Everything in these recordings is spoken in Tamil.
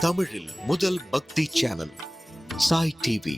தமிழில் முதல் பக்தி சேனல் சாய் டிவி.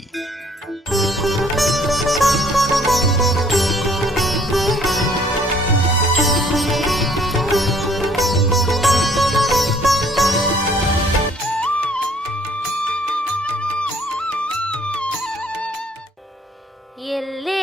எல்லே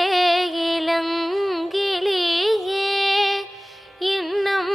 இளங்கிளியே இன்னம்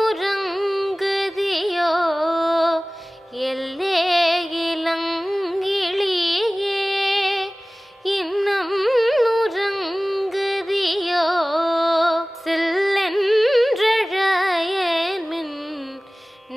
உறங்குதியோ, எல்லே இளங்கிளியே இன்னம் உறங்குதியோ, சில்லென்றழையேன் மின்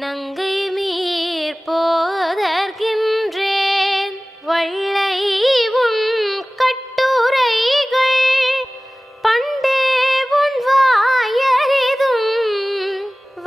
நங்கை மீர் போதற்கின்றேன், வள்ளை உன் கட்டுரைகள் பண்டே உன் வாயறிதும்,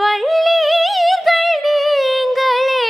வள்ளீர்கள் நீங்களே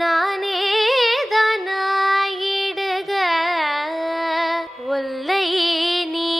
நானே தானாயிடுக, ஒல்லை நீ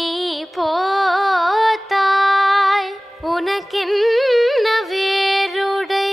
போத்தாய் உனக்கென்ன வேறுடை,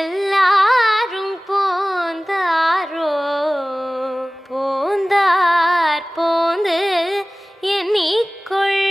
எல்லாரும் போந்தாரோ போந்தார் போந்து எண்ணிக்கொள்,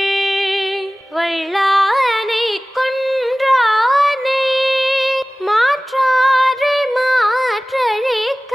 வள்ளானை கொன்றானை மாற்றாரை மாற்றழிக்க,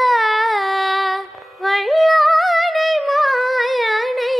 வள்ளானை மாயனை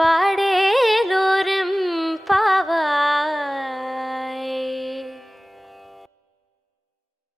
பாடேலோரும் பாவாய்.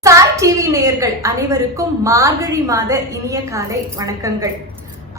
சாய் டிவி நேயர்கள் அனைவருக்கும் மார்கழி மாத இனிய காலை வணக்கங்கள்.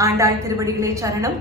ஆண்டாள் திருவடிகளே சரணம்.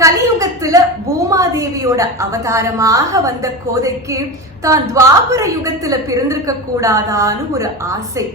கலியுகத்துல பூமாதேவியோட அவதாரமாக வந்த கோதைக்கு தான் துவாபர யுகத்துல பிறந்திருக்க கூடாதான்னு ஒரு ஆசை,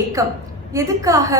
ஏக்கம். எதுக்காக?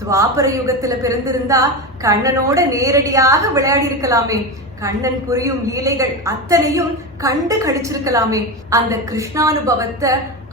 துவாபர யுகத்துல பிறந்திருந்தா கண்ணனோட நேரடியாக விளையாடி இருக்கலாமே, கண்ணன் புரியும் லீலைகள் அத்தனையும் கண்டு கழிச்சிருக்கலாமே, அந்த கிருஷ்ணானுபவத்தை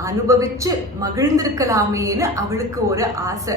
அனுபவிச்சு மகிழ்ந்திருக்கலாமேன்னு அவளுக்கு ஒரு ஆசை.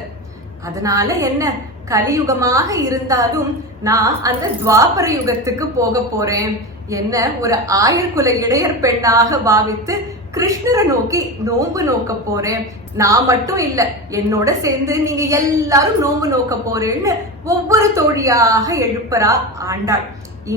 அதனால என்ன, கலியுகமாக இருந்தாலும் நான் அந்த துவாபர யுகத்துக்கு போக போறேன், என்ன ஒரு ஆயர்குல இளையர் பெண்ணாக பாவித்து கிருஷ்ணரை நோக்கி நோன்பு நோக்க போறேன். நான் மட்டும் இல்ல, என்னோட சேர்ந்து நீங்க எல்லாரும் நோன்பு நோக்க போறேன்னு ஒவ்வொரு தோழியாக எழுப்பறா ஆண்டாள்.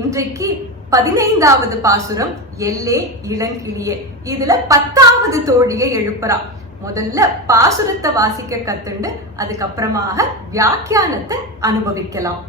இன்றைக்கு 15வது பாசுரம் எல்லே இளங்கிளியே. இதுல 10வது தோழியை எழுப்புறா. முதல்ல பாசுரத்தை வாசிக்க கத்துண்டு அதுக்கப்புறமாக வியாக்கியானத்தை அனுபவிக்கலாம்.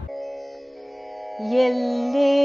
எல்லே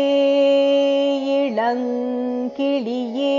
இளங்கிளியே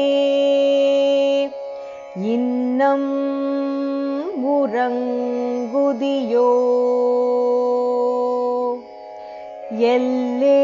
இன்னம் உறங்குதியோ, எல்லே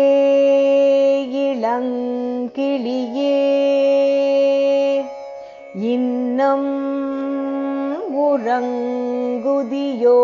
இளங்கிளியே இன்னம் உறங்குதியோ,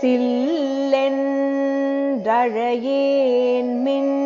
சில்லென்றழையேன் மின்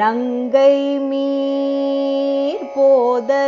நங்கை மீர் போதற்கின்றேன்,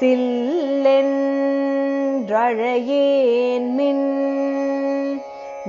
சில்லென்றழையேன் மின்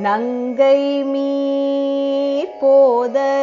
நங்கை மீர் போதற்கின்றேன்,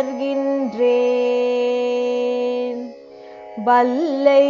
வல்லை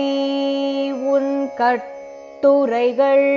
உன் கட்டுரைகள்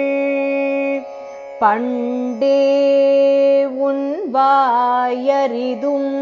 பண்டே உன் வாயறிதும்,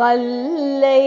வல்லை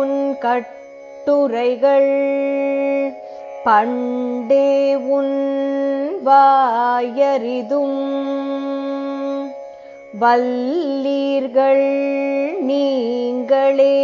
உன் கட்டுரைகள் பண்டே உன் வாயறிதும், வல்லீர்கள் நீங்களே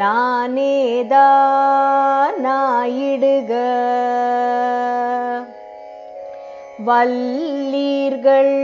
நானேதானாயிடுக, வல்லீர்கள்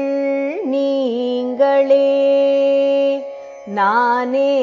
நீங்களே நானேதானாயிடுக,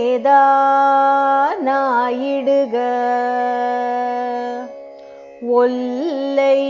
ஒல்லை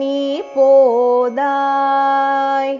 நீ போதாய்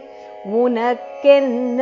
உனக்கென்ன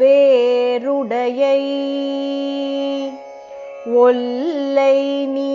வேறுடையை, ஒல்லை நீ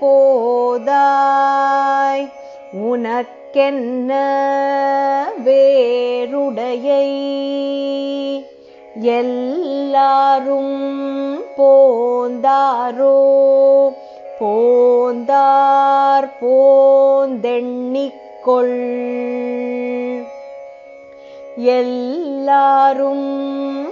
போதாய் உனக்கென்ன வேறுடையை எல்லாரும் போந்தாரோ போந்தார் போந்தெண்ணிக்கொள் எல்லாரும்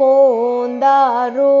போந்தாரோ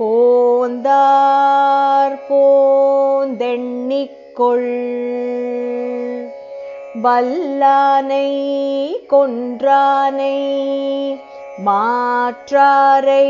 போந்தார் போந்தெண்ணிக்கொள் வல்லானை கொன்றானை மாற்றாரை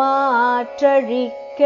மாற்றழிக்க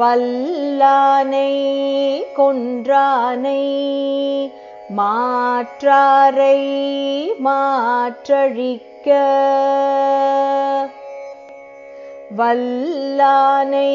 வல்லானை கொன்றானை மாற்றாரை மாற்றழிக்க வல்லானை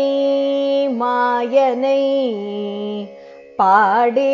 மாயனை பாடேலோரெம்பாவாய்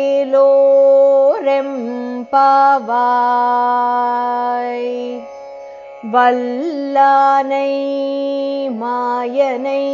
வல்லானை மாயனை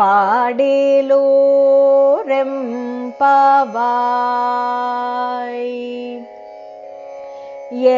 பாடேலோரெம்பாவாய்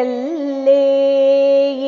எல்லே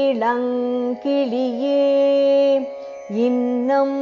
இளங்கிளியே இன்னம்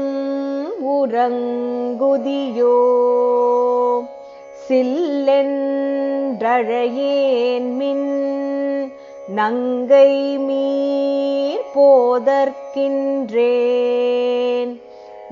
உறங்குதியோ சில்லென்றழையேன் மின் நங்கை மீர் போதற்கின்றேன்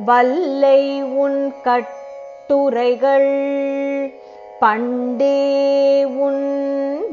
வல்லை உன் கட்டுரைகள் பண்டே உன்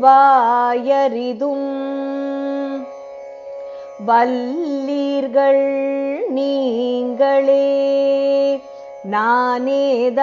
வாயறிதும் வல்லீர்கள் நீங்களே நானேதானாயிடுக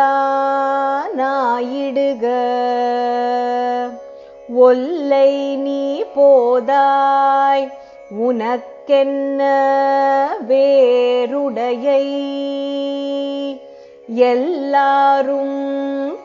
ஒல்லை நீ போதாய் உனக்கென்ன வேறுடையை எல்லாரும்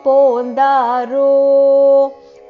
போந்தாரோ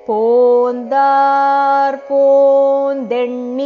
போந்தார் போந்தெண்ணிக்கொள்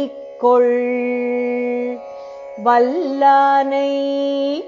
வல்லானை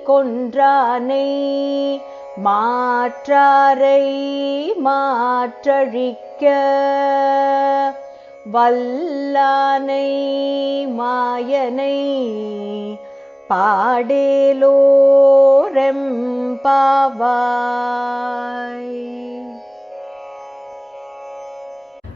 கொன்றானை மாற்றாரை மாற்றழிக்க வல்லானை மாயனை பாடேலோரெம்பாவாய்.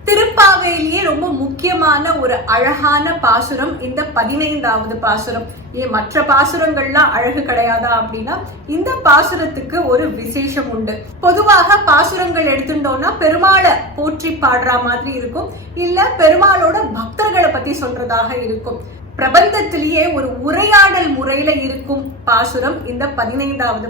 திருப்பாவையிலேயே ரொம்ப முக்கியமான ஒரு அழகான பாசுரம் இந்த 15வது பாசுரம். மற்ற பாசுரங்கள்லாம் அழகு கிடையாதா அப்படின்னா இந்த பாசுரத்துக்கு ஒரு விசேஷம் உண்டு. பொதுவாக பாசுரங்கள் எடுத்துட்டோம்னா பெருமாளை போற்றி பாடுற மாதிரி இருக்கும், இல்ல பெருமாளோட பக்தர்களை பத்தி சொல்றதாக இருக்கும். பிரபந்தத்திலேயே ஒரு உரையாடல் முறையில இருக்கும் பாசுரம் இந்த 15வது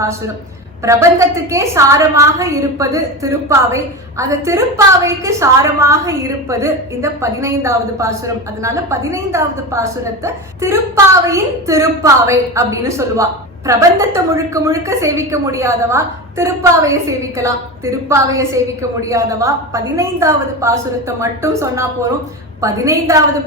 பாசுரம். பிரபந்தத்துக்கே சாரமாக இருப்பது திருப்பாவை, அந்த திருப்பாவைக்கு சாரமாக இருப்பது இந்த 15வது பாசுரம். அதனால 15வது பாசுரத்தை திருப்பாவையின் திருப்பாவை அப்படின்னு சொல்லுவா. பிரபந்தத்தை முழுக்க முழுக்க சேவிக்க முடியாதவா திருப்பாவையை சேவிக்கலாம், திருப்பாவையை சேவிக்க முடியாதவா 15வது பாசுரத்தை மட்டும் சொன்னா போறோம். 15வது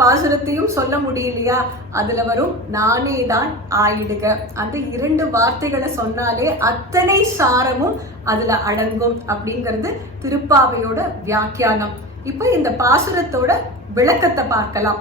பாசுரத்தையும் சொல்ல முடியலையா, அதுல வரும் நானே தான் ஆயிடுக. அந்த 2 வார்த்தைகளை சொன்னாலே அத்தனை சாரமும் அதுல அடங்கும் அப்படிங்கிறது திருப்பாவையோட வியாக்கியானம். இப்ப இந்த பாசுரத்தோட விளக்கத்தை பார்க்கலாம்.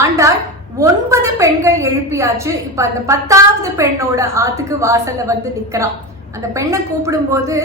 ஆண்டாள் 9 பெண்கள் எழுப்பியாச்சு. இப்ப அந்த 10வது பெண்ணோட ஆத்துக்கு வாசல்ல வந்து நிக்கிறான். அந்த பெண்ணை கூப்பிடும் போது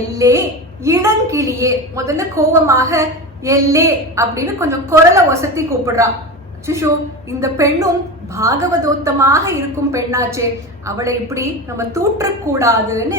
எல்லே இளங்கிளியே, முதல்ல கோபமாக எல்லே அப்படின்னு கொஞ்சம் குரலை ஒசத்தி கூப்பிடுறான். சுஷு, இந்த பெண்ணும் பாகவதோத்தமாக இருக்கும் பெண்ணாச்சே, அவளை இப்படி நம்ம தூற்றக்கூடாதுன்னு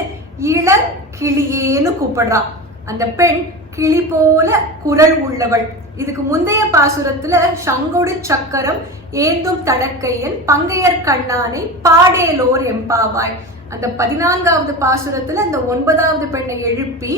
இளங்கிளியேன்னு கூப்பிடுறான். அந்த பெண் கிளி போல குரல் உள்ளவள். இதுக்கு முந்தைய பாசுரத்துல சங்கொடு சக்கரம் ஏந்தும் தடக்கையன் பங்கையர் கண்ணானை பாடேலோர் எம்பாவாய். அந்த 14வது பாசுரத்துல இந்த 9வது பெண்ணை எழுப்பி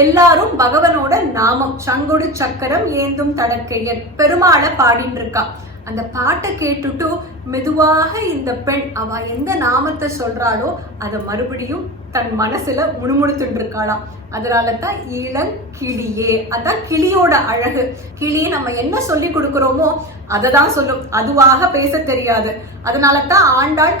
எல்லாரும் பகவனோட நாமம் சங்கொடு சக்கரம் ஏந்தும் தடக்கையன் பெருமாளை பாடிட்டு இருக்கா. அந்த பாட்டை கேட்டுட்டு மெதுவாக இந்த பெண் அவ எந்த நாமத்தை சொல்றாளோ அதை மறுபடியும் தன் மனசுல முணுமுணுத்துட்டு இருக்காளாம். அதனாலதான் இளங்கிளியே, அதான் கிளியோட அழகு. கிளி நம்ம என்ன சொல்லி கொடுக்கிறோமோ அததான் சொல்லும், அதுவாக பேச தெரியாது. அதனாலதான் ஆண்டாள்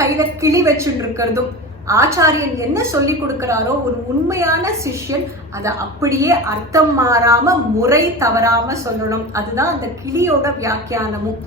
கையில கிளி வச்சுட்டு இருக்கிறதும். ஆச்சாரியன் என்ன சொல்லி கொடுக்கிறாரோ ஒரு உண்மையான சிஷ்யன் அதை அப்படியே அர்த்தம் மாறாம முறை தவறாம சொல்லணும். அதுதான் அந்த கிளியோட வியாக்கியானமும்.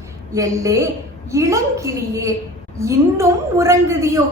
எல்லே இளங்கிளியே இன்னும் உறங்குதியோ,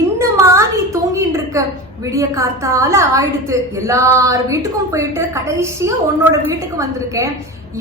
இன்னுமா நீ தூங்கிட்டு இருக்க? விடிய காத்தால ஆயிடுத்து, எல்லார் வீட்டுக்கும் போயிட்டு கடைசியா உன்னோட வீட்டுக்கு வந்திருக்கேன்,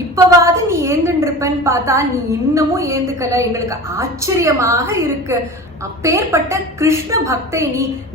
இப்பவாது நீ ஏந்துட்டு இருப்பேன்னு பார்த்தா நீ இன்னமும் ஏந்துக்கல, எங்களுக்கு ஆச்சரியமாக இருக்கு. அப்பேற்பட்ட கிருஷ்ண பக்தை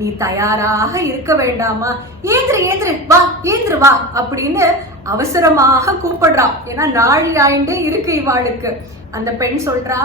நீ தயாராக இருக்க வேண்டாமா? ஏந்திரு ஏந்திரு வா, ஏந்திரு வா அப்படின்னு அவசரமாக கூப்பிடுறா. ஏன்னா நாழி ஆயிண்டே இருக்கு இவாளுக்கு. அந்த பெண் சொல்றா,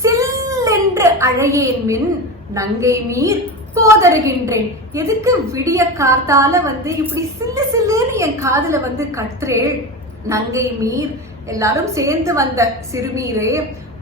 சில் என்று அழையேன் மின் நங்கை மீர் போதருகின்றேன். எதுக்கு விடிய காத்தால இப்படி சில்லு சில்லுன்னு என் காதுல கத்துறேள்? நங்கை மீர் எல்லாரும் சேர்ந்து வந்த சிறுமீரே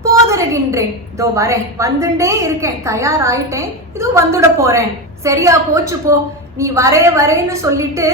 போதருகின்றேன். இதோ வரேன், வந்துட்டே இருக்கேன், தயாராயிட்டேன், இதோ வந்துட போறேன். சரியா போச்சு போ. நீ வரேன்னு சொல்லிட்டு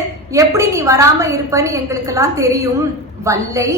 எப்படி நீ வராம இருப்பன்னு எங்களுக்கு எல்லாம் தெரியும். வல்லை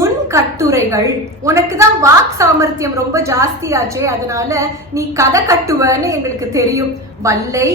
உன் கட்டுரைகள், உனக்குதான் வாக் சாமர்த்தியம் ரொம்ப ஜாஸ்தியாச்சே, அதனால நீ கதை கட்டுவன்னு எங்களுக்கு தெரியும். வல்லை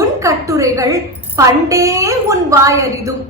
உன் கட்டுரைகள் பண்டே உன் வாயறிதும்.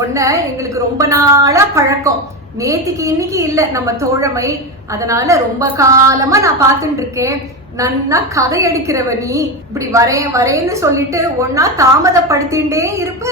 உன்ன எங்களுக்கு ரொம்ப நாளா பழக்கம், நேத்திக்கு இன்னைக்கு இல்ல நம்ம தோழமை, அதனால ரொம்ப காலமா நான் பாத்துட்டு இருக்கேன். நன்னா கதை அடிக்கிறவ நீ. இப்படி வரேன்னு சொல்லிட்டு ஒன்னா தாமதப்படுத்திண்டே இருப்ப,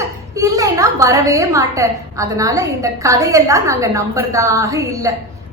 இல்லைன்னா வரவே மாட்ட. அதனால இந்த கதையெல்லாம் நாங்க நம்புறதாக இல்ல.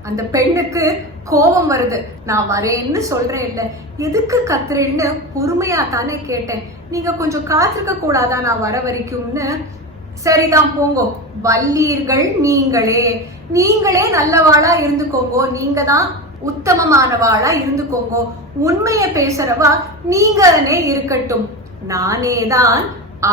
அந்த பெண்ணுக்கு கோபம் வருது. நான் வரேன்னு சொல்றேன் இல்ல, எதுக்கு கத்துறேன்னு பொறுமையா தானே கேட்டேன், நீங்க கொஞ்சம் காத்திருக்க கூடாதா நான் வர வரைக்கும்னு. சரிதான் போங்கோ, வல்லீர்கள் நீங்களே நல்லவாளா இருந்துக்கோங்க, நீங்க தான் உத்தமமானவாளா இருந்துக்கோங்க, உண்மைய பேசுறவா நீங்களே இருக்கட்டும், நானேதான்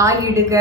ஆயிடுக.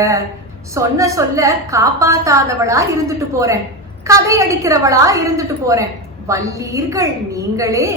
சொன்ன சொல்ல காப்பாத்தாதவளா இருந்துட்டு போறேன், கதை அடிக்கிறவளா இருந்துட்டு போறேன். வல்லீர்கள் நீங்களே,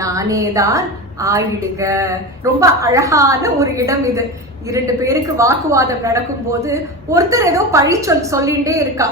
நானேதான் ஆயிடுக. ரொம்ப அழகான ஒரு இடம் இது. இரண்டு பேருக்கு வாக்குவாதம் நடக்கும் போது ஒருத்தர் ஏதோ பழி சொல்லிண்டே இருக்கா.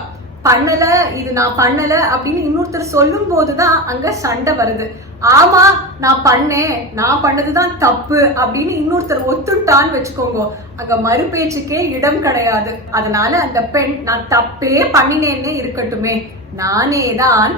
பண்ணல, இது நான் பண்ணல அப்படின்னு இன்னொருத்தர் சொல்லும் போதுதான் அங்க சண்டை வருது. ஆமா நான் பண்ணேன், நான் பண்ணதுதான் தப்பு அப்படின்னு இன்னொருத்தர் ஒத்துட்டான்னு வச்சுக்கோங்க, அங்க மறுபேச்சுக்கே இடம் கிடையாது. அதனால அந்த பெண் நான் தப்பே பண்ணினேன்னே இருக்கட்டுமே, நானேதான்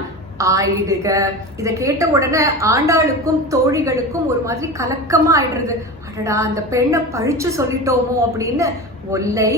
ஆயிடுக. இத கேட்ட உடனே ஆண்டாளுக்கும் தோழிகளுக்கும் ஒரு மாதிரி கலக்கமா ஆயிடுறது. அடடா, அந்த பெண்ணை பழிச்சு சொல்லிட்டோமோ அப்படின்னு. ஒல்லை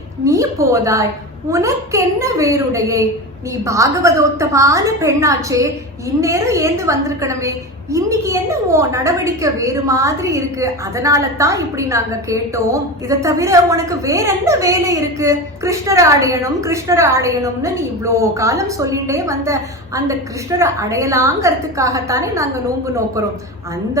நீ போதாய், உனக்கென்ன வேறுடையே, நீ பாகவதோத்தமான பெண்ணாச்சே, இந்நேரம் ஏந்து வந்திருக்கணுமே, இன்னைக்கு என்ன நடவடிக்கை வேறு மாதிரி இருக்கு, அதனால தான் இப்படி நாங்க கேட்டோம். இதை தவிர உனக்கு வேற என்ன வேலை இருக்கு? கிருஷ்ணரை அடையணும்னு நீ இவ்வளோ காலம் சொல்லிட்டே வந்த, அந்த கிருஷ்ணரை அடையலாங்கிறதுக்காகத்தானே நாங்க நோன்பு நோக்கிறோம், அந்த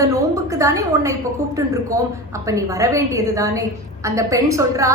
நோன்புக்கு தானே உன்னை இப்ப கூப்பிட்டு இருக்கோம், அப்ப நீ வர வேண்டியது தானே. அந்த பெண் சொல்றா,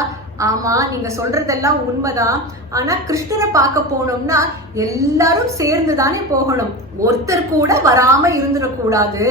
ஆமா நீங்க சொல்றதெல்லாம் உண்மைதான், ஆனா கிருஷ்ணரை பார்க்க போனோம்னா எல்லாரும் சேர்ந்து தானே போகணும், ஒருத்தர் கூட வராம இருந்துடக்கூடாது.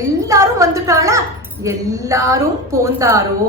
எல்லாரும் வந்துட்டாளா, எல்லாரும் போந்தாரோ,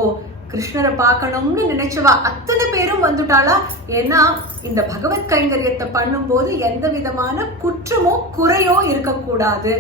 கிருஷ்ணரை பார்க்கணும்னு நினைச்சவா அத்தனை பேரும் வந்துட்டாளா. ஏன்னா இந்த பகவத் கைங்கரியத்தை பண்ணும் போது எந்த விதமான குற்றமோ குறையோ இருக்கக்கூடாது.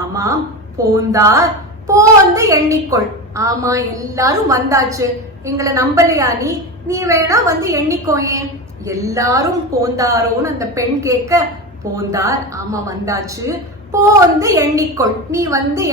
ஆமாம் போந்தார், போந்து எண்ணிக்கொள். ஆமா எல்லாரும் வந்தாச்சு, எங்களை நம்பலையா நீ வேணா எண்ணிக்கோயேன். எல்லாரும் போந்தாரோன்னு அந்த பெண் கேட்க, போந்தார், ஆமா வந்தாச்சு, போந்து எண்ணிக்கொள், நீ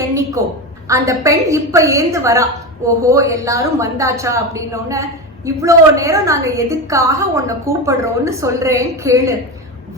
எண்ணிக்கோ. அந்த பெண் இப்ப ஏந்து வரா. ஓஹோ எல்லாரும் வந்தாச்சா அப்படின்னோன்னு, இவ்வளோ நேரம் நாங்க எதுக்காக உன்னை கூப்பிடுறோம்னு சொல்றேன் கேளு.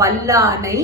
வல்லானை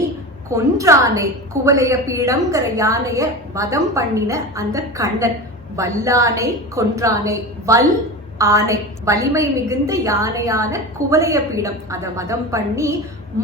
கொன்றானை, குவலைய பீடம்ங்கிற யானைய வதம் பண்ணின அந்த கண்ணன். வல்லானை கொன்றானை, வல் ஆனை வலிமை மிகுந்த யானையான குவலைய பீடம், அதை வதம் பண்ணி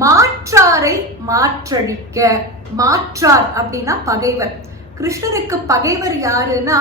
மாற்றாரை மாற்றடிக்க. மாற்றார் அப்படின்னா பகைவர். கிருஷ்ணருக்கு பகைவர் யாருன்னா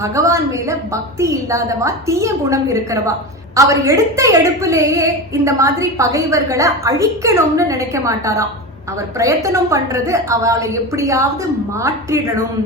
பகவான் மேல பக்தி இல்லாதவா, தீய குணம் இருக்கிறவா. அவர் எடுத்த எடுப்பிலேயே இந்த மாதிரி பகைவர்களை அழிக்கணும்னு நினைக்க மாட்டாராம். அவர் பிரயத்தனம் பண்றது அவளை எப்படியாவது மாற்றிடணும்,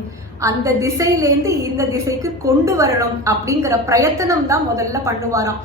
அந்த திசையிலேருந்து இந்த திசைக்கு கொண்டு வரணும் அப்படிங்கிற பிரயத்தனம் தான் முதல்ல பண்ணுவாராம்.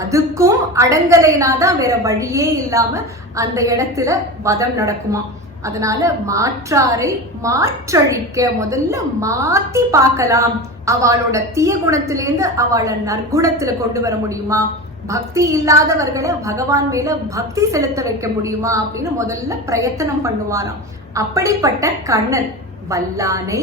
அதுக்கும் அடங்கலைனாதான் வேற வழியே இல்லாம அந்த இடத்துல வதம் நடக்குமா. அதனால மாற்றாரை மாற்றழிக்க முதல்ல மாத்தி பார்க்கலாம். அவளோட தீய குணத்திலேருந்து அவளை நற்குணத்துல கொண்டு வர முடியுமா, பக்தி இல்லாதவர்களை பகவான் மேல பக்தி செலுத்த வைக்க முடியுமா அப்படின்னு முதல்ல பிரயத்தனம் பண்ணுவாராம். அப்படிப்பட்ட கண்ணன் வல்லானை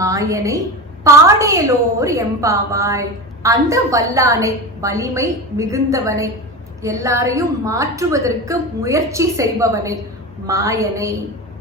மாயனை பாடேலோர் எம்பாவாய். அந்த வல்லானை வலிமை மிகுந்தவனை, எல்லாரையும் மாற்றுவதற்கு முயற்சி செய்பவனை, மாயனை.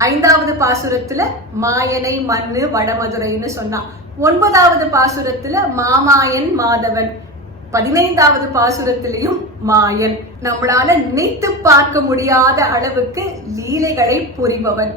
5வது பாசுரத்துல மாயனை மண்ணு வடமதுரைன்னு சொன்னா, 9வது பாசுரத்துல மாமாயன் மாதவன், 15வது பாசுரத்திலையும் மாயன். நம்மளால நினைத்து பார்க்க முடியாத அளவுக்கு லீலைகளை புரிபவன்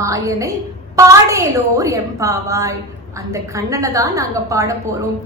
மாயனை பாடேலோர் எம்பாவாய். அந்த கண்ணனை தான் நாங்க பாட போறோம்.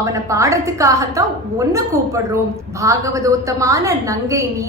அவனை பாடத்துக்காகத்தான் ஒன்னு கூப்பிடுறோம். பாகவதோத்தமான நங்கை நீ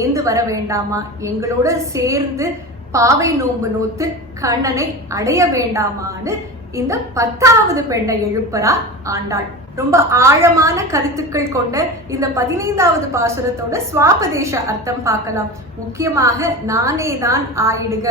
ஏந்து வர வேண்டாமா, எங்களோட சேர்ந்து பாவை நோன்பு நோத்து கண்ணனை அடைய வேண்டாமான்னு இந்த 10வது பெண்ணை எழுப்பறா ஆண்டாள். ரொம்ப ஆழமான கருத்துக்கள் கொண்ட இந்த 15வது பாசுரத்தோட சுவாபதேச அர்த்தம் பார்க்கலாம். முக்கியமாக நானே தான் ஆயிடுக.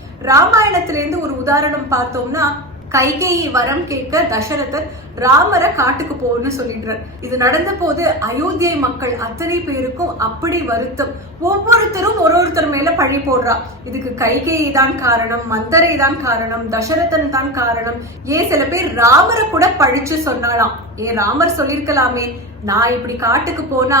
ராமாயணத்திலிருந்து ஒரு உதாரணம் பார்த்தோம்னா, கைகேயி வரம் கேட்க தசரதர் ராமரை காட்டுக்கு போன்னு சொல்லிடுறார். இது நடந்த போது அயோத்தியை மக்கள் அத்தனை பேருக்கும் அப்படி வருத்தம். ஒவ்வொருத்தரும் ஒருத்தர் மேல பழி போடுறா. இதுக்கு கைகேயி தான் காரணம், மந்தரை தான் காரணம், தசரதன் தான் காரணம். ஏன் சில பேர் ராமரை கூட பழிச்சு சொன்னாலாம். ஏன் ராமர் சொல்லிருக்கலாமே, நான் இப்படி காட்டுக்கு போனா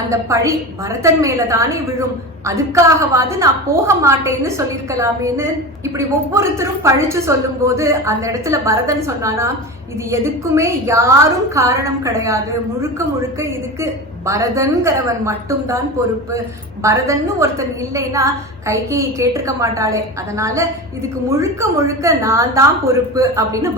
அந்த பழி பரதன் மேலதானே விழும், அதுக்காகவாது நான் போக மாட்டேன்னு சொல்லிருக்கலாமேன்னு இப்படி ஒவ்வொருத்தரும் பழிச்சு சொல்லும் போது அந்த இடத்துல பரதன் சொன்னானா, இது எதுக்குமே யாரும் காரணம் கிடையாது, முழுக்க முழுக்க இதுக்கு பரதன்கிறவன் மட்டும்தான் பொறுப்பு. பரதன்னு ஒருத்தன் இல்லைன்னா கைகேயி கேட்டிருக்க மாட்டாளே, அதனால இதுக்கு முழுக்க முழுக்க நான் தான் பொறுப்பு அப்படின்னு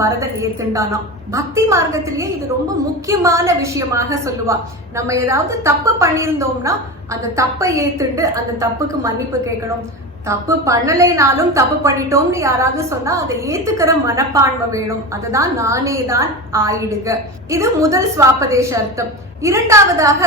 பரதன் ஏத்துண்டானாம். பக்தி மார்க்கத்திலேயே இது ரொம்ப முக்கியமான விஷயமாக சொல்லுவா. நம்ம ஏதாவது தப்பு பண்ணியிருந்தோம்னா அந்த தப்பை ஏத்துட்டு அந்த தப்புக்கு மன்னிப்பு கேட்கணும். தப்பு பண்ணலைனாலும் தப்பு பண்ணிட்டோம்னு யாராவது சொன்னா அதை ஏத்துக்கிற மனப்பான்மை வேணும். அதுதான் நானே தான் ஆயிடுக. இது முதல் சுவாபதேச அர்த்தம். 2வதாக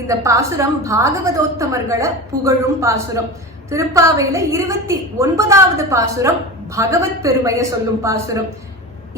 இந்த பாசுரம் பாகவதோத்தமர்களை புகழும் பாசுரம். திருப்பாவையில 29வது பாசுரம் பகவத் பெருமையை சொல்லும் பாசுரம்.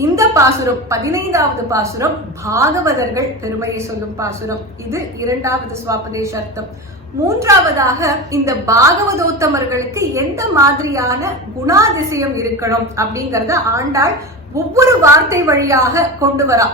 இந்த பாசுரம் 15வது பாசுரம் பாகவதர்கள் பெருமையை சொல்லும் பாசுரம். இது 2வது சுவாபதேச அர்த்தம். 3வதாக இந்த பாகவதோத்தமர்களுக்கு எந்த மாதிரியான குணாதிசயம் இருக்கணும் அப்படிங்கறத ஆண்டாள் ஒவ்வொரு வார்த்தை வழியாக கொண்டு வரா.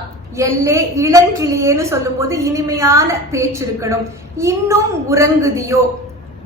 எல்லே இளங்கிளியேன்னு சொல்லும் போது இனிமையான பேச்சு இருக்கணும். இன்னும் உறங்குதியோ,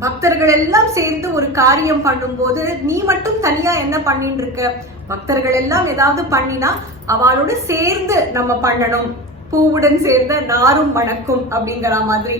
பக்தர்கள் எல்லாம் சேர்ந்து ஒரு காரியம் பண்ணும் போது நீ மட்டும் தனியா என்ன பண்ணிட்டு இருக்க, பக்தர்கள் எல்லாம் ஏதாவது பண்ணினா அவளோட சேர்ந்து நம்ம பண்ணணும். பூவுடன் சேர்ந்த நாரும் மணக்கும் அப்படிங்கிற மாதிரி.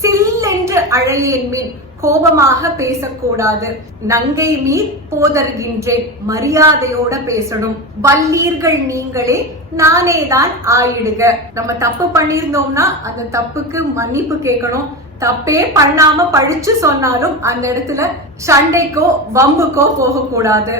சில் என்று அழையேன் மீன், கோபமாக பேசக்கூடாது. நங்கை மீர் போதர்கின்றேன், மரியாதையோட பேசணும். வல்லீர்கள் நீங்களே நானே தான் ஆயிடுக. நம்ம தப்பு பண்ணியிருந்தோம்னா அந்த தப்புக்கு மன்னிப்பு கேட்கணும். தப்பே பண்ணாம பழிச்சு சொன்னாலும் அந்த இடத்துல சண்டைக்கோ வம்புக்கோ போக கூடாது.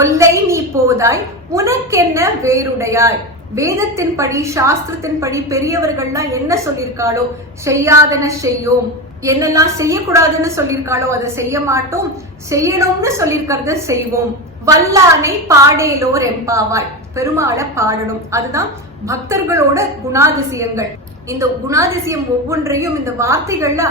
ஒல்லை நீ போதாய் உனக்கென்ன வேறுடையாய். வேதத்தின்படி சாஸ்திரத்தின்படி பெரியவர்கள்லாம் என்ன சொல்லிருக்காளோ செய்யாதன செய்யோம், என்னெல்லாம் செய்யக்கூடாதுன்னு சொல்லிருக்காளோ அதை செய்ய மாட்டோம், செய்யணும்னு சொல்லிருக்கிறத செய்வோம். வல்லானை பாடேலோர் எம்பாவாய், பெருமாளை பாடணும். அதுதான் பக்தர்களோட குணாதிசயங்கள். இந்த குணாதிசயம் ஒவ்வொன்றையும் இந்த வார்த்தைகள்ல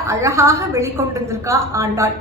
அழகாக வெளிக்கொண்டிருந்திருக்கா ஆண்டாள்.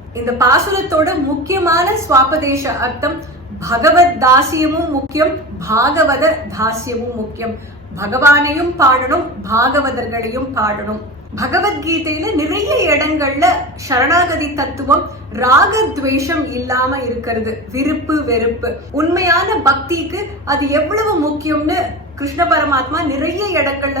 இந்த பாசுரத்தோட முக்கியமான சுவாபதேச அர்த்தம் பகவத் தாசியமும் முக்கியம், பாகவத தாசியமும் முக்கியம். பகவானையும் பாடணும், பாகவதர்களையும் பாடணும். பகவத்கீதையில நிறைய இடங்கள்ல சரணாகதி தத்துவம் ராகத்வேஷம் இல்லாம இருக்கிறது, விருப்பு வெறுப்பு. உண்மையான பக்திக்கு அது எவ்வளவு முக்கியம்னு கிருஷ்ண பரமாத்மா நிறைய இடங்கள்ல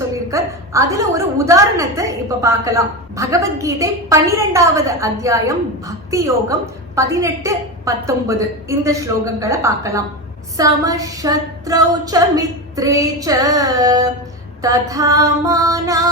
சொல்லியிருக்கார். அதுல ஒரு உதாரணத்தை இப்ப பார்க்கலாம். பகவத்கீதை 12வது அத்தியாயம் பக்தி யோகம் 18-19 இந்த ஸ்லோகங்களை பார்க்கலாம். சமசத்ரௌ ச மித்ரே ச ததா மானாபமானயோஹ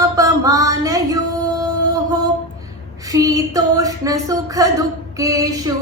ஷீதோஷ்ண சுக துக்கேஷு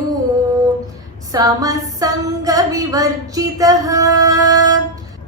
சமசங்க விவர்ஜிதஹ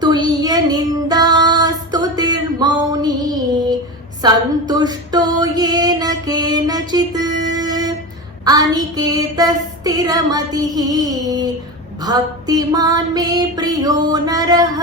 துல்ய நிந்தா ஸ்துதிர் மௌனி சந்துஷ்டோ ஏன கேனசித் அனிகேத ஸ்திரமதிஹி பக்திமான் மே பிரியோ நரஹ.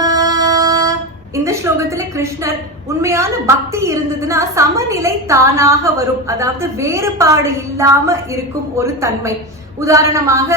இந்த ஸ்லோகத்துல கிருஷ்ணர் உண்மையான பக்தி இருந்ததுன்னா சமநிலை தானாக வரும், அதாவது வேறுபாடு இல்லாம இருக்கும் ஒரு தன்மை. உதாரணமாக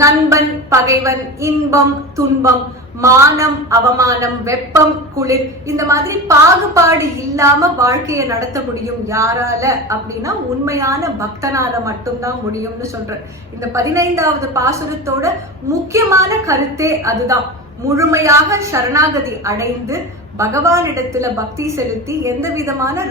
நண்பன் பகைவன், இன்பம் துன்பம், மானம் அவமானம், வெப்பம் குளிர், இந்த மாதிரி பாகுபாடு இல்லாம வாழ்க்கையை நடத்த முடியும். யாரால அப்படின்னா உண்மையான பக்தனால மட்டும்தான் முடியும்னு சொல்ற. இந்த 15வது பாசுரத்தோட முக்கியமான கருத்தே அதுதான். முழுமையாக சரணாகதி அடைந்து பகவானிடத்துல பக்தி செலுத்தி எந்த விதமான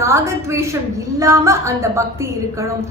ராகத்வேஷம் இல்லாம அந்த பக்தி இருக்கணும்.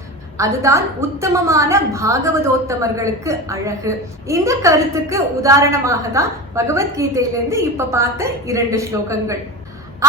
அதுதான் உத்தமமான பாகவதோத்தமர்களுக்கு அழகு. இந்த கருத்துக்கு உதாரணமாக தான் பகவத்கீதையிலிருந்து இப்ப பார்த்த 2 ஸ்லோகங்கள்.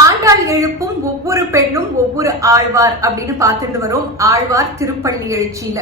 ஆண்டாள் எழுப்பும் ஒவ்வொரு பெண்ணும் ஒவ்வொரு ஆழ்வார் அப்படின்னு பார்த்துட்டு வரும். ஆழ்வார் திருப்பள்ளி எழுச்சியில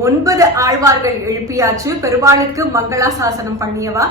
9 ஆழ்வார்கள் எழுப்பியாச்சு. பெருமாளுக்கு மங்களாசாசனம் பண்ணியவா.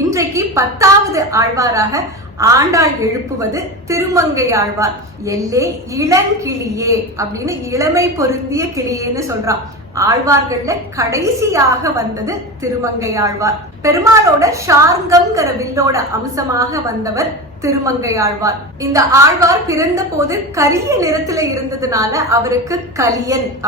இன்றைக்கு 10வது ஆழ்வாராக ஆண்டாள் எழுப்புவது திருமங்கை ஆழ்வார். எல்லே இளங்கிளியே அப்படின்னு இளமை பொருந்திய கிளியேன்னு சொல்றான். ஆழ்வார்கள்ல கடைசியாக வந்தது திருமங்கை ஆழ்வார். பெருமாளோட ஷார்ங்கம்ங்கிற வில்லோட அம்சமாக வந்தவர் திருமங்கை ஆழ்வார். இந்த ஆழ்வார் பிறந்த போது கரிய நிறத்துல இருந்ததுனால அவருக்கு கலியன்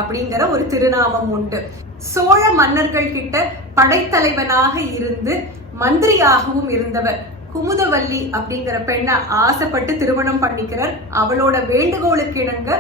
அப்படிங்கிற ஒரு திருநாமம் உண்டு. சோழ மன்னர்கள் கிட்ட படைத்தலைவனாக இருந்து மந்திரியாகவும் இருந்தவர். குமுதவல்லி அப்படிங்கிற பெண்ணை ஆசைப்பட்டு திருமணம் பண்ணிக்கிறார். அவளோட வேண்டுகோளுக்கு இணங்க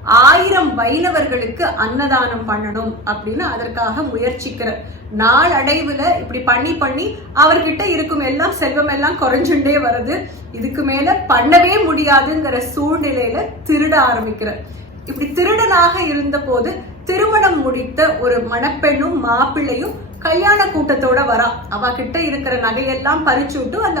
1000 வைணவர்களுக்கு அன்னதானம் பண்ணணும் அப்படின்னு அதற்காக முயற்சிக்கிறார். நாளடைவுல இப்படி பண்ணி பண்ணி அவர்கிட்ட இருக்கும் எல்லாம் செல்வம் எல்லாம் குறைஞ்சுட்டே வருது. இதுக்கு மேல பண்ணவே முடியாதுங்கிற சூழ்நிலையில திருட ஆரம்பிக்கிறார். இப்படி திருடனாக இருந்த போது திருமணம் முடித்த ஒரு மணப்பெண்ணும் மாப்பிள்ளையும் கல்யாண கூட்டத்தோட வரா. அவ கிட்ட இருக்கிற நகையெல்லாம் பறிச்சு விட்டு அந்த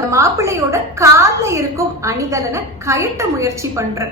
மாப்பிள்ளையோட கால்ல இருக்கும் அணிகலனை கயட்ட முயற்சி பண்ற.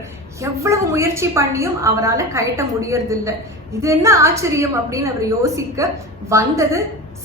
எவ்வளவு முயற்சி பண்ணியும் அவரால் கயட்ட முடியறது இல்ல. இது என்ன ஆச்சரியம் அப்படின்னு அவர் யோசிக்க வந்தது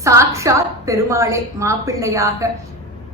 சாக்ஷாத் பெருமாளே மாப்பிள்ளையாக.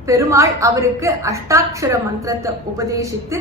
பெருமாள் அவருக்கு அஷ்டாட்சர மந்திரத்தை உபதேசித்து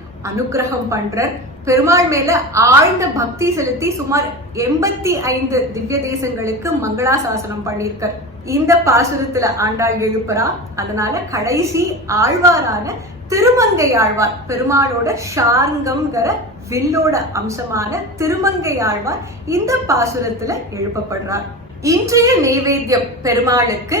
அனுகிரகம் பண்றார். பெருமாள் மேல ஆழ்ந்த பக்தி செலுத்தி சுமார் 85 திவ்ய தேசங்களுக்கு மங்களாசாசனம் பண்ணிருக்கார். இந்த பாசுரத்துல ஆண்டாள் எழுப்புறா. அதனால கடைசி ஆழ்வாரான திருமங்கை ஆழ்வார், பெருமாளோட ஷார்ங்கம்ங்கிற வில்லோட அம்சமான திருமங்கை ஆழ்வார் இந்த பாசுரத்துல எழுப்பப்படுறார். இன்றைய நைவேத்தியம் பெருமாளுக்கு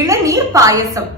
இளநீர் பாயசம்.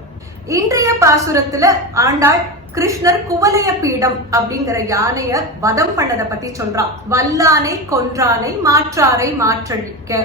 இன்றைய பாசுரத்துல ஆண்டாள் கிருஷ்ணர் குவலய பீடம் அப்படிங்கிற யானைய வதம் பண்ணத பத்தி சொல்றான். வல்லானை கொன்றானை மாற்றாரை மாற்றழிக்க.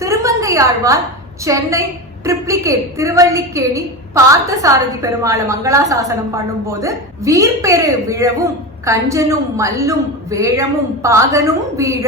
திருமங்கை ஆழ்வார் சென்னை ட்ரிப்ளிகேட் திருவள்ளிக்கேணி பார்த்தசாரதி பெருமாளை மங்களாசாசனம் பண்ணும் போது வீர்பெரு விழவும் கஞ்சனும் மல்லும் வேழமும் பாகனும் வீழ,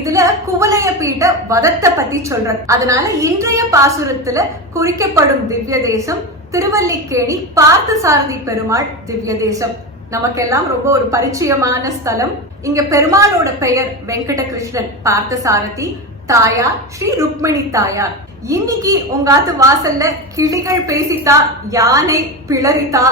இதுல குவலய பீட வதத்தை பத்தி சொல்றார். அதனால இன்றைய பாசுரத்துல குறிக்கப்படும் திவ்ய தேசம் திருவல்லிக்கேணி பார்த்தசாரதி பெருமாள் திவ்ய தேசம். நமக்கெல்லாம் ரொம்ப ஒரு பரிச்சயமான ஸ்தலம். இங்க பெருமாளோட பெயர் வெங்கடகிருஷ்ணன், பார்த்தசாரதி, தாயார் ஸ்ரீ ருக்மிணி தாயார். இன்னைக்கு உங்காத்து வாசல்ல கிளிகள் பேசித்தா, யானை பிளறித்தா,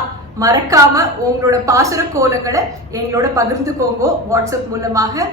மறக்காம உங்களோட பாசுர கோலங்களை எங்களோட பகிர்ந்துக்கோங்க வாட்ஸ்அப் மூலமாக.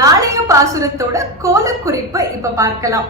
நாளைய பாசுரத்தோட கோல குறிப்பை இப்ப பார்க்கலாம்.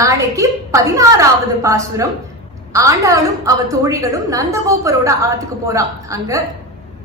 நாளைக்கு 16வது பாசுரம். ஆண்டாளும் அவ தோழிகளும் நந்தகோபரோட ஆத்துக்கு போறா. அங்க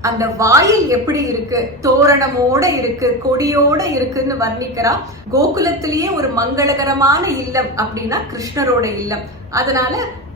அந்த வாயில் எப்படி இருக்கு, தோரணமோட இருக்கு, கொடியோட இருக்குன்னு வர்ணிக்கிறா. கோகுலத்திலேயே ஒரு மங்களகரமான இல்லம் அப்படின்னா கிருஷ்ணரோட இல்லம். அதனால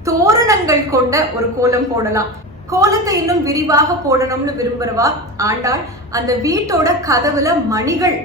தோரணங்கள் கொண்ட ஒரு கோலம் போடலாம். கோலத்தை இன்னும் விரிவாக போடணும்னு விரும்புறவா ஆண்டாள் அந்த வீட்டோட கதவுல மணிகள்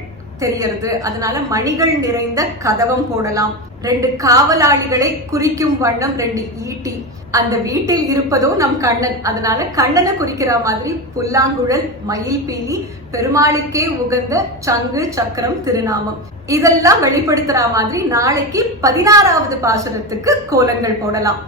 தெரியறது, அதனால மணிகள் நிறைந்த கதவம் போடலாம். 2 காவலாளிகளை குறிக்கும் வண்ணம் 2 ஈட்டி. அந்த வீட்டில் இருப்பதோ நம் கண்ணன், அதனால கண்ணனை குறிக்கிற மாதிரி புல்லாங்குழல், மயில் பீலி, பெருமாளுக்கே உகந்த சங்கு சக்கரம் திருநாமம், இதெல்லாம் வெளிப்படுத்துற மாதிரி நாளைக்கு 16வது பாசுரத்துக்கு கோலங்கள் போடலாம்.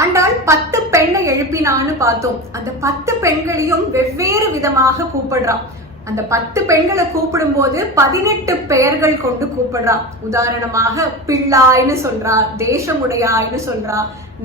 ஆண்டாள் 10 பெண்ணை எழுப்பினான்னு பார்த்தோம். அந்த 10 பெண்களையும் வெவ்வேறு விதமாக கூப்பிடுறான். அந்த 10 பெண்களை கூப்பிடும் போது 18 பெயர்கள் கொண்டு கூப்பிடுறா. உதாரணமாக பிள்ளாய்னு சொல்றா, தேசமுடையாய்னு சொல்றா,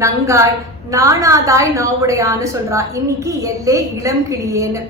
நங்காய், நாணாதாய், நாவுடையான்னு சொல்றா, இன்னைக்கு எல்லே இளம் கிளியேன்னு.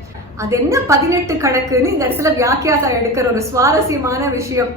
அது என்ன 18 கணக்குன்னு இந்த இடத்துல வியாக்கியாசம் எடுக்கிற ஒரு சுவாரஸ்யமான விஷயம்.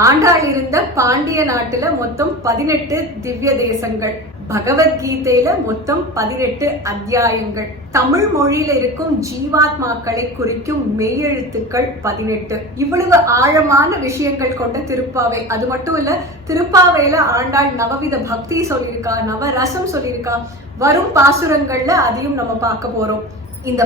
ஆண்டாள் இருந்த பாண்டிய நாட்டுல மொத்தம் 18 திவ்ய தேசங்கள், பகவத்கீதையில மொத்தம் 18 அத்தியாயங்கள், தமிழ் மொழியில இருக்கும் ஜீவாத்மாக்களை குறிக்கும் மெய்யெழுத்துக்கள் 18. இவ்வளவு ஆழமான விஷயங்கள் கொண்ட திருப்பாவை. அது மட்டும் இல்ல, திருப்பாவையில ஆண்டாள் நவவித பக்தி சொல்லியிருக்கா, நவரசம் சொல்லியிருக்கா. வரும் பாசுரங்கள்ல அதையும் நம்ம பார்க்க போறோம். இந்த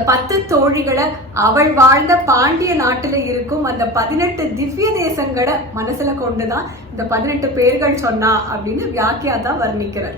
10 தோழிகளை அவள் வாழ்ந்த பாண்டிய நாட்டுல இருக்கும் அந்த 18 திவ்ய தேசங்களை மனசுல கொண்டுதான் இந்த 18 பேர்கள் சொன்னா அப்படின்னு வியாக்கியாதா வர்ணிக்கிறார்.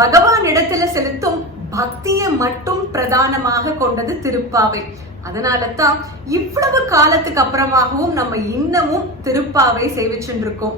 பகவான் இடத்துல செலுத்தும் பக்தியை மட்டும் பிரதானமாக கொண்டது திருப்பாவை. அதனாலதான் இவ்வளவு காலத்துக்கு அப்புறமாகவும் நம்ம இன்னமும் திருப்பாவை சேவிச்சுட்டு இருக்கோம்.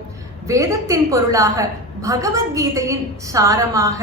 வேதத்தின் பொருளாக, பகவத்கீதையின் சாரமாக,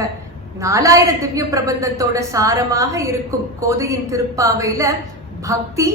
4000 திவ்ய பிரபந்தத்தோட சாரமாக இருக்கும் கோதையின் திருப்பாவையில பக்தி,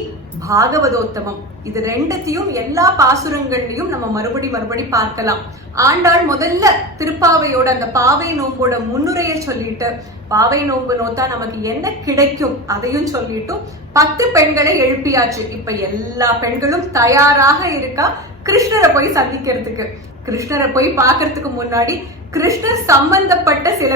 பாகவதோத்தமம் இது ரெண்டத்தையும் எல்லா பாசுரங்கள்லயும் நம்ம மறுபடி பார்க்கலாம். ஆண்டாள் முதல்ல திருப்பாவையோட அந்த பாவை நோம்போட முன்னுரையை சொல்லிட்டு, பாவை நோன்பு நோத்தா நமக்கு என்ன கிடைக்கும் அதையும் சொல்லிட்டு 10 பெண்களை எழுப்பியாச்சு. இப்ப எல்லா பெண்களும் தயாராக இருக்கா கிருஷ்ணரை போய் சந்திக்கிறதுக்கு. கிருஷ்ணரை போய் பாக்குறதுக்கு முன்னாடி கிருஷ்ணர் சம்பந்தப்பட்ட சில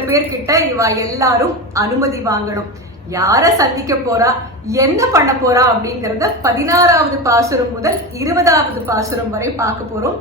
பேர்கிட்ட இவ எல்லாரும் அனுமதி வாங்கணும். யார சந்திக்க போறா, என்ன பண்ண போறா அப்படிங்கறத 16வது பாசுரம் முதல் 20வது பாசுரம் வரை பார்க்க போறோம்.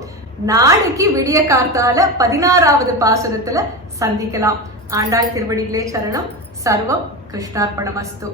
நாளைக்கு விடிய கார்த்தால 16வது பாசுரத்துல சந்திக்கலாம். ஆண்டாள் திருவடிகளே சரணம். சர்வம் கிருஷ்ணார்ப்பணமஸ்து.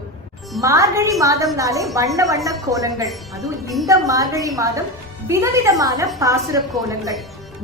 மார்கழி மாதம்னாலே வண்ண வண்ண கோலங்கள், அதுவும் இந்த மார்கழி மாதம் விதவிதமான பாசுர கோலங்கள்.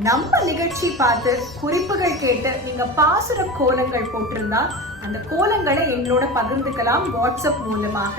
நம்ம நிகழ்ச்சி பார்த்து குறிப்புகள் கேட்டு நீங்க பாசுர கோலங்கள் போட்டிருந்தா அந்த கோலங்களை எங்களோட பகிர்ந்துக்கலாம் வாட்ஸ்அப் மூலமாக.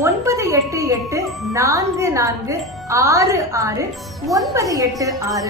9884666986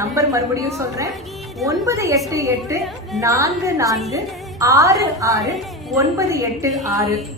நம்பர் மறுபடியும் சொல்றேன், 9884666986.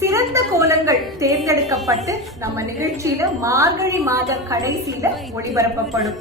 சிறந்த கோலங்கள் தேர்ந்தெடுக்கப்பட்டு நம்ம நிகழ்ச்சியில மார்கழி மாத கடைசியில ஒளிபரப்பப்படும்.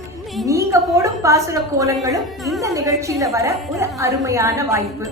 நீங்க போடும் பாசுர கோலங்களும் இந்த நிகழ்ச்சியில வர ஒரு அருமையான வாய்ப்பு.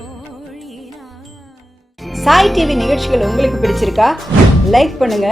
சாய் டிவி நிகழ்ச்சிகள் உங்களுக்கு பிடிச்சிருக்கா? லைக் பண்ணுங்க,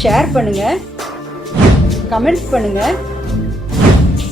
ஷேர் பண்ணுங்க, கமெண்ட்ஸ் பண்ணுங்க,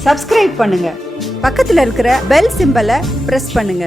சப்ஸ்கிரைப் பண்ணுங்க, பக்கத்துல இருக்கிற பெல் சிம்பலை பிரஸ் பண்ணுங்க.